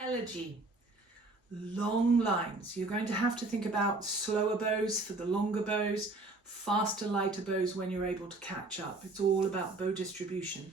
Elegy. Long lines. You're going to have to think about slower bows for the longer bows, faster, lighter bows when you're able to catch up. It's all about bow distribution.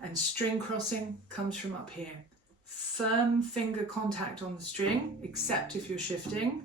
And string crossing comes from up here. Firm finger contact on the string, except if you're shifting.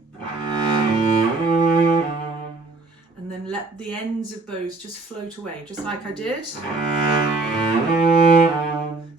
And then let the ends of bows just float away, just like I did.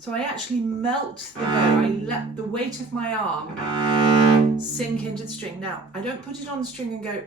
So I actually melt the bow. I let the weight of my arm sink into the string. Now, I don't put it on the string and go,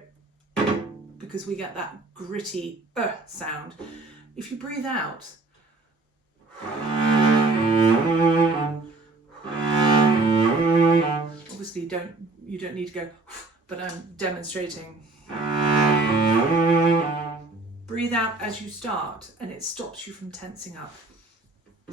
because we get that gritty sound. If you breathe out, obviously you don't need to go, but I'm demonstrating. Breathe out as you start, and it stops you from tensing up.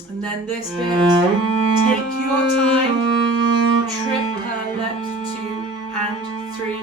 And then this bit, take your time, triplet, 2 and 3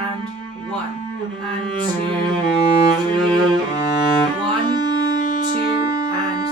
and 1 and 2, 3, 1, 2 and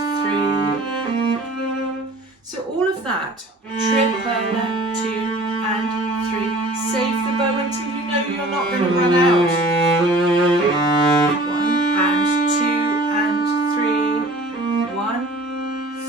3. So all of that, triplet, 2 and 3. Save the bow until you know you're not going to run out. 1 and 2 and 3, 1.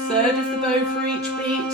Third of the bow for each beat.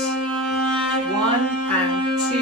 1 and 2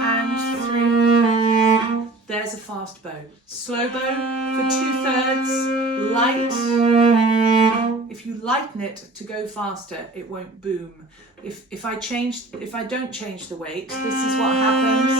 and 3. There's a fast bow. Slow bow for 2/3. Light. If you lighten it to go faster, it won't boom. If I don't change the weight, this is what happens.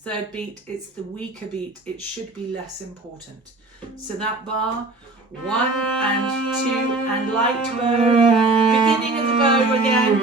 Third beat, it's the weaker beat. It should be less important. So that bar, 1 and 2 and light bow. Beginning of the bow again.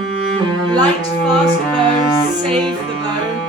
Light, fast bow. Save the bow.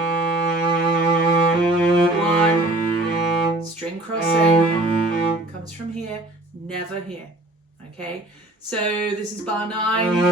1. String crossing. Comes from here, never here. Okay? So this is bar 9. 2,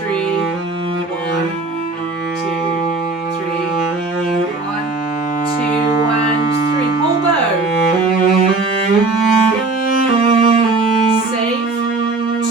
3, 1, 2, 3, 1, 2 and 3. Whole bow. Save,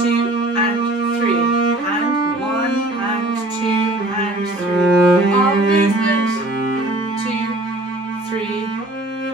2 and 3, and 1 and 2 and 3. Arm movement, 2, 3,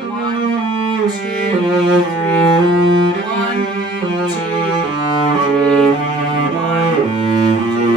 1, 2, 3, 1, 2, 3, 1, 2,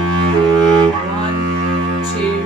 3, 1, 2,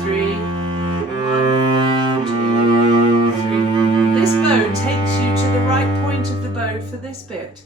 3. This bow takes you to the right point of the bow for this bit.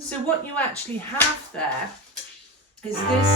So what you actually have there is this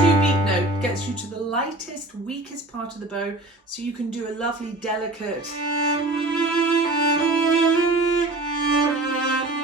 2-beat note gets you to the lightest, weakest part of the bow, so you can do a lovely, delicate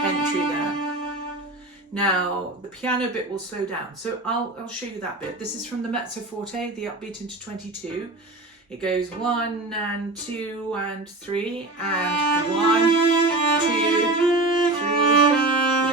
entry there. Now, the piano bit will slow down, so I'll show you that bit. This is from the mezzo forte, the upbeat into 22. It goes 1 and 2 and 3 and 1, 2, 3,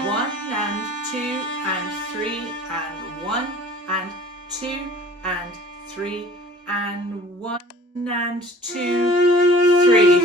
1 and 2 and 3 and 1 and 2 and 3 and 1 and 2, 3,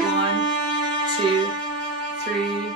1, 2, 3,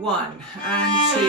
1 and 2,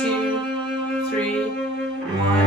2, 3, 1,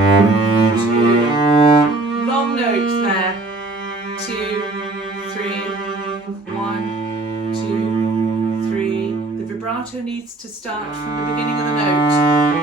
2. Long notes there. 2, 3, 1, 2, 3. The vibrato needs to start from the beginning of the note,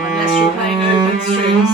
unless you're playing open strings.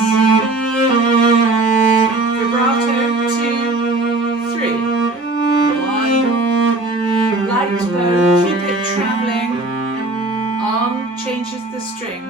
Vibrato, 2, 3. 1. Light bow, keep it traveling. Arm changes the string.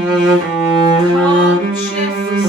Calm shifts.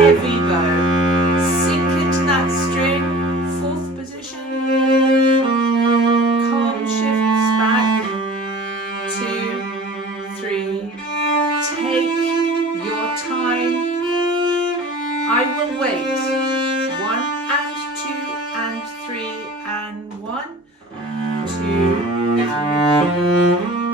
Heavy bow. Sink into that string. 4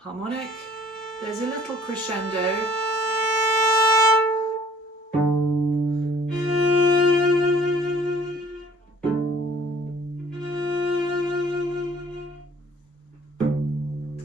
harmonic, there's a little crescendo,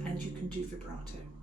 and you can do vibrato.